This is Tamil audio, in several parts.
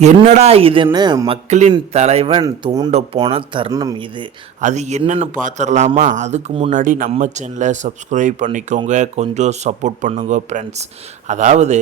என்னடா இதுன்னு மக்களின் தலைவன் தூண்ட போன தருணம் இது. அது என்னன்னு பார்த்துடலாமா? அதுக்கு முன்னாடி நம்ம சேனலை சப்ஸ்கிரைப் பண்ணிக்கோங்க, கொஞ்சம் சப்போர்ட் பண்ணுங்க ஃப்ரெண்ட்ஸ். அதாவது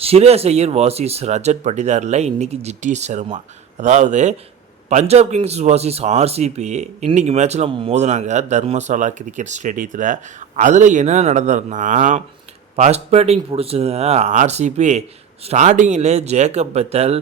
ஸ்ரேயஸ் ஐயர் வாசிஸ் ரஜத் பட்டிதாரில் இன்றைக்கி ஜிடி சர்மா, அதாவது பஞ்சாப் கிங்ஸ் வாசிஸ் ஆர்சிபி இன்றைக்கி மேட்ச்சில் மோதினாங்க தர்மசாலா கிரிக்கெட் ஸ்டேடியத்தில். அதில் என்ன நடந்ததுன்னா, ஃபஸ்ட் பேட்டிங் பிடிச்சது ஆர்சிபி. ஸ்டார்டிங்கிலே ஜேக்கப் பெத்தல்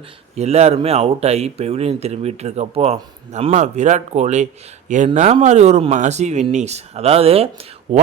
எல்லாருமே அவுட் ஆகி பெவிலியன் திரும்பிட்டு இருக்கப்போ நம்ம விராட் கோலி என்ன மாதிரி ஒரு மாசிவ் இன்னிங்ஸ். அதாவது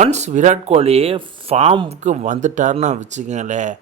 ஒன்ஸ் விராட் கோலி ஃபார்முக்கு வந்துட்டார்னா வச்சுக்கங்களேன்,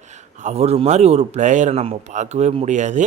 அவர் மாதிரி ஒரு பிளேயரை நம்ம பார்க்கவே முடியாது.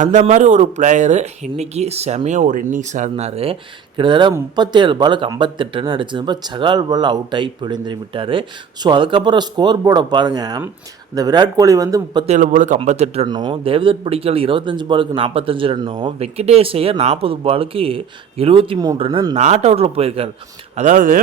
அந்த மாதிரி ஒரு பிளேயரு இன்றைக்கி செமையாக ஒரு இன்னிங்ஸ் ஆடினார். கிட்டத்தட்ட 37 பாலுக்கு 58 ரன் அடிச்சதுப்போ சகால் பால் அவுட் ஆகி திரும்பிட்டார். ஸோ அதுக்கப்புறம் ஸ்கோர் போர்டை பாருங்கள். இந்த விராட் கோலி வந்து 37 பாலுக்கு 58 ரன்னும், தேவ்தத் படிக்கல் 25 பாலுக்கு 45 ரன்னும், வெங்கடேஷ் ஐயர் 40 பாலுக்கு 73 ரன்னு நாட் அவுட்டில் போயிருக்கார். அதாவது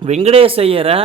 வெங்கடேஷ் ஐயரை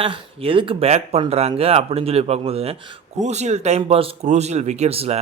எதுக்கு பேக் பண்ணுறாங்க அப்படின்னு சொல்லி பார்க்கும்போது, க்ரூசியல் டைம் பாஸ் க்ரூசியல் விக்கெட்ஸில்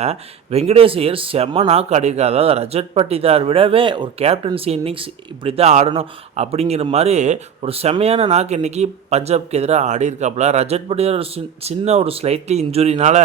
வெங்கடேஷ் ஐயர் செம்ம நாக்கு ஆடிருக்கார். அதாவது ரஜத் பட்டிதார் விடவே ஒரு கேப்டன்சி இன்னிங்ஸ் இப்படி தான் ஆடணும் அப்படிங்கிற மாதிரி ஒரு செம்மையான நாக்கு இன்றைக்கி பஞ்சாப்க்கு எதிராக ஆடிருக்காப்புல. ரஜத் பட்டிதார் சின்ன ஒரு ஸ்லைட்லி இன்ஜுரினால்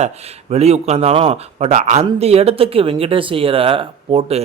வெளியே உட்காந்தாலும், பட் அந்த இடத்துக்கு வெங்கடேஷ் ஐயரை போட்டு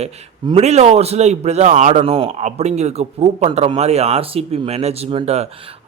மிடில் ஓவர்ஸில் இப்படி தான் ஆடணும் அப்படிங்கிறதுக்கு ப்ரூவ் பண்ணுற மாதிரி ஆர்சிபி மேனேஜ்மெண்ட்டை,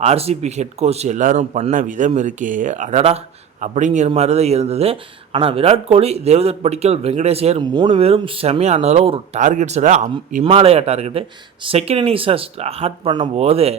ஆர்சிபி ஹெட் கோச் எல்லோரும் பண்ண விதம் இருக்கே அடடா அப்படிங்கிற மாதிரி தான் இருந்தது. ஆனால் விராட் கோலி, தேவ்தத் படிக்கல், வெங்கடேஷ் ஐயர் 3 பேரும் செம்மையானதில் ஒரு டார்கெட்ஸோட இமாலயா டார்கெட்டு. செகண்ட் இன்னிங்ஸை ஸ்டார்ட் பண்ணும்போது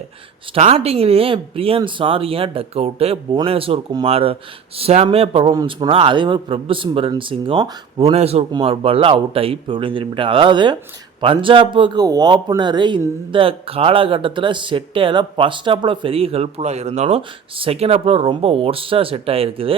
ஸ்டார்டிங்லேயே பிரியன் சாரியா டக் அவுட்டு, புவனேஸ்வர் குமார் செம்மையாக பர்ஃபார்மன்ஸ் பண்ணால். அதே மாதிரி பிரபு சிம்ரன் சிங்கும் புவனேஸ்வர் குமார் பாலில் அவுட் ஆகி வெளியே திரும்பிட்டாங்க. அதாவது பஞ்சாபுக்கு ஓப்பனரு இந்த காலகட்டத்தில் செட் ஆகல. ஃபஸ்ட் ஹாப்பில் பெரிய ஹெல்ப்ஃபுல்லாக இருந்தாலும் செகண்ட் ஹாப்பில் ரொம்ப ஒர்ஸ்ட்டாக செட் ஆகிருக்குது.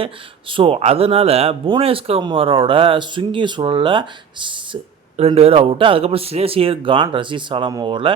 ஸோ அதனால் புவனேஸ்வர் குமாரோட ஸ்விங்கிங் சூழலில் 2 பேரும் அவுட்டு. அதுக்கப்புறம் ஸ்ரேயஸ் ஐயர் கான் ரஷீத் சாலாம் ஓவரில்.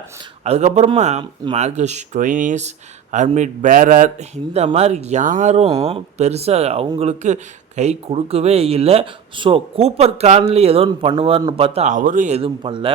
அதுக்கப்புறமா மார்கஸ் ஸ்டோயினிஸ், ஹர்மிட் பேரர் இந்த மாதிரி யாரும் பெருசாக அவங்களுக்கு கை கொடுக்கவே இல்லை. ஸோ கூப்பர் கான்லி ஏதோ ஒன்று பண்ணுவார்னு பார்த்தா அவரும் எதுவும் பண்ணல.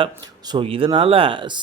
ஸோ இதனால்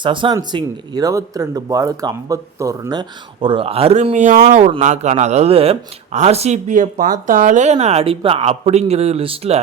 சசாந்த் சிங் 22 பாலுக்கு 51 ஒரு அருமையான ஒரு நாக்கான, அதாவது ஆர்சிபியை பார்த்தாலே நான் அடிப்பேன் அப்படிங்கிற லிஸ்ட்டில்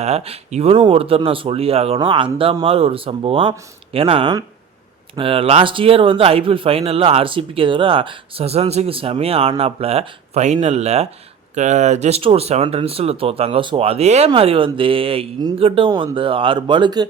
இவனும் ஒருத்தர் நான் சொல்லி ஆகணும். அந்த மாதிரி ஒரு சம்பவம். ஏன்னா லாஸ்ட் இயர் வந்து ஐபிஎல் ஃபைனலில் ஆர்சிபிக்கு எதிராக சசாந்த் சிங் செமையாக ஆடினாப்பில். ஃபைனலில் ஜஸ்ட் ஒரு 7 ரன்ஸில் தோற்றாங்க. ஸோ அதே மாதிரி வந்து இங்கிட்டும் வந்து 6 பாலுக்கு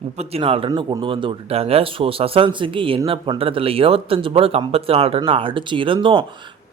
34 ரன்னு கொண்டு வந்து விட்டுட்டாங்க. ஸோ சசாந்த் சிங்கு என்ன பண்ணுறதில்ல, 25 பாலுக்கு 54 ரன்னு அடித்து இருந்தோம்.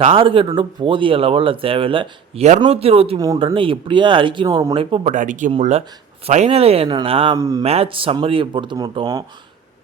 டார்கெட் வந்து போதிய லெவலில் தேவையில்லை. 223 ரன்னு எப்படியா அடிக்கணும் ஒரு முனைப்பு, பட் அடிக்க முடியல. ஃபைனலில் என்னென்னா மேட்ச் சம்மரியை பொறுத்த மட்டும்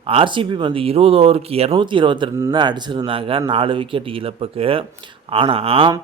ஆர்சிபி வந்து 20 ஓவருக்கு 222 ரன்னு அடிச்சிருந்தாங்க 4 விக்கெட் இழப்புக்கு. ஆனால்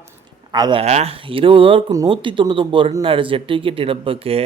அதை 20 ஓவருக்கு 199 ரன் அடிச்சு 8 விக்கெட் இழப்புக்கு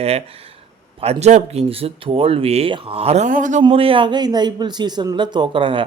பஞ்சாப் கிங்ஸு தோல்வி 6வது முறையாக இந்த ஐபிஎல் சீசனில் தோக்குறாங்க.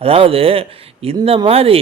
அதாவது இந்த மாதிரி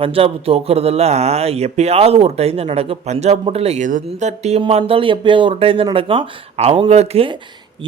பஞ்சாப் தோக்குறதெல்லாம் எப்போயாவது ஒரு டைம் தான் நடக்கும். பஞ்சாப் மட்டும் இல்லை, எந்த டீமாக இருந்தாலும் எப்போயாவது ஒரு டைம் தான் நடக்கும். அவங்களுக்கு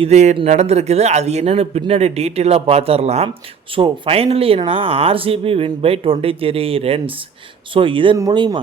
இது நடந்திருக்குது. அது என்னென்னு பின்னாடி டீட்டெயிலாக பார்த்துடலாம். ஸோ ஃபைனலி என்னென்னா RCB win by 23 runs. So இதன் மூலிமா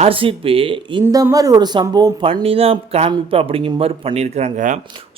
ஆர்சிபி இந்த மாதிரி ஒரு சம்பவம் பண்ணி தான் காமிப்பேன் அப்படிங்கிற மாதிரி பண்ணியிருக்கிறாங்க.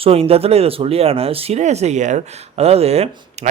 ஸோ இந்த இடத்துல இதை சொல்லியான ஸ்ரேயஸ் ஐயர், அதாவது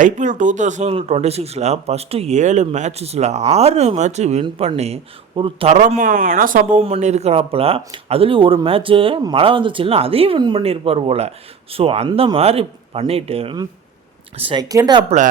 ஐபிஎல் 2026 ஃபஸ்ட்டு 7 மேட்சஸில் 6 மேட்ச்சு வின் பண்ணி ஒரு தரமான சம்பவம் பண்ணியிருக்கிறாப்புல. அதுலேயும் ஒரு மேட்ச்சு மழை வந்துச்சுன்னா அதையும் வின் பண்ணியிருப்பார் போல். ஸோ அந்த மாதிரி பண்ணிவிட்டு செகண்ட் ஹாப்பில்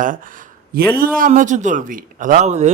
எல்லா மேட்சும் தோல்வி. அதாவது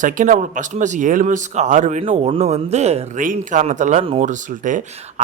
செகண்ட் ஹாஃபில் ஃபஸ்ட் மேட்ச் 7 மேட்ச்சுக்கு 6 வின்னு, 1 வந்து ரெயின் காரணத்தில் நோ ரிசல்ட்டு.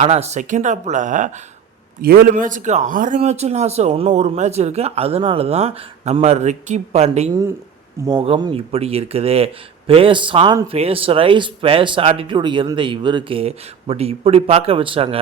ஆனால் செகண்ட் ஹாஃபில் 7 மேட்ச்சுக்கு 6 மேட்ச்சும் லாஸ், இன்னும் ஒரு மேட்ச் இருக்குது. அதனால தான் நம்ம ரிக்கி பாண்டிங் முகம் இப்படி இருக்குது. Face on face rise face attitude இருந்த இவருக்கு பட் இப்படி பார்க்க வச்சாங்க.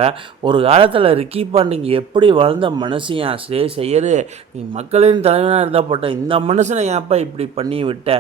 ஒரு காலத்தில் ரிக்கி பாண்டிங் எப்படி வளர்ந்த மனுஷன் ஸ்ரேயஸ் ஐயர், நீ மக்களின் தலைவனாக இருந்தால் இந்த மனுஷனை ஏன்ப்பா இப்படி பண்ணி விட்ட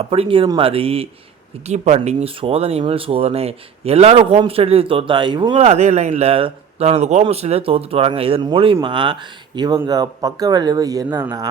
அப்படிங்கிற மாதிரி ரிக்கி பாண்டிங் சோதனை மேல் சோதனை. எல்லோரும் ஹோம் ஸ்டேடியில் தோற்றா, இவங்களும் அதே லைனில் தனது ஹோம் ஸ்டைலே தோற்றுட்டு வராங்க. இதன் மூலிமா இவங்க பக்க விளைவு என்னென்னா,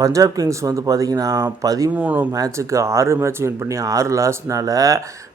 பஞ்சாப் கிங்ஸ் வந்து பார்த்திங்கன்னா 13 மேட்ச்சுக்கு 6 மேட்ச் வின் பண்ணி 6 லாஸ்ட்னால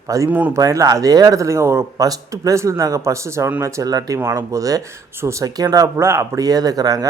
13 பாயிண்டில் அதே இடத்துலங்க ஒரு ஃபஸ்ட்டு ப்ளேஸில் இருந்தாங்க. ஃபஸ்ட்டு 7 மேட்ச் எல்லா டீம் ஆடும்போது. ஸோ செகண்ட் ஹாஃபில் அப்படியே இருக்கிறாங்க.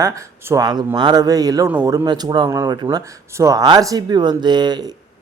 ஸோ அது மாறவே இல்லை. இன்னும் ஒரு மேட்ச் கூட அவங்களால வெற்றி பண்ணல. ஸோ ஆர்சிபி வந்து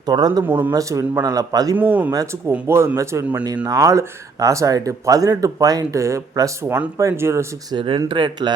தொடர்ந்து 3 மேட்ச் வின் பண்ணலை. 13 மேட்ச்சுக்கு 9 மேட்ச் வின் பண்ணி 4 லாஸ் ஆகிட்டு 18 பாயிண்ட்டு ப்ளஸ் 1.06 ரன் ரேட்டில்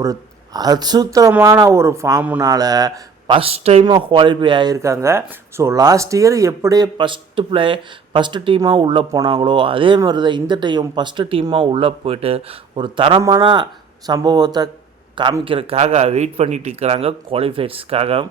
ஒரு அசுத்தமான ஒரு ஃபார்முனால் ஃபஸ்ட் டைமாக குவாலிஃபை ஆகியிருக்காங்க. ஸோ லாஸ்ட் இயர் எப்படி ஃபஸ்ட்டு டீமாக உள்ளே போனாங்களோ அதே மாதிரி தான் இந்த டைம் ஃபஸ்ட்டு டீமாக உள்ளே போயிட்டு ஒரு தரமான சம்பவத்தை காமிக்கிறதுக்காக வெயிட் பண்ணிட்டு இருக்கிறாங்க குவாலிஃபைர்ஸ்க்காக.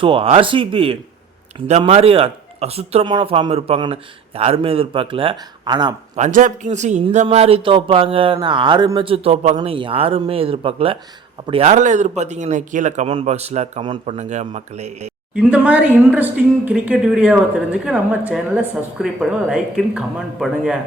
ஸோ ஆர்சிபி இந்த மாதிரி அசுத்தமான ஃபார்ம் இருப்பாங்கன்னு யாருமே எதிர்பார்க்கல. ஆனால் பஞ்சாப் கிங்ஸு இந்த மாதிரி தோப்பாங்கன்னு 6 மேட்ச்சு தோப்பாங்கன்னு யாருமே எதிர்பார்க்கல. அப்படி யாரெல்லாம் எதிர்பார்த்தீங்கன்னு கீழே கமெண்ட் பாக்ஸில் கமெண்ட் பண்ணுங்கள் மக்களே. இந்த மாதிரி இன்ட்ரெஸ்டிங் கிரிக்கெட் வீடியோவை தெரிஞ்சுக்க நம்ம சேனலை சப்ஸ்கிரைப் பண்ணுங்கள், லைக் அண்ட் கமெண்ட் பண்ணுங்கள்.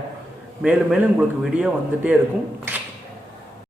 மேலும் மேலும் உங்களுக்கு வீடியோ வந்துகிட்டே இருக்கும்.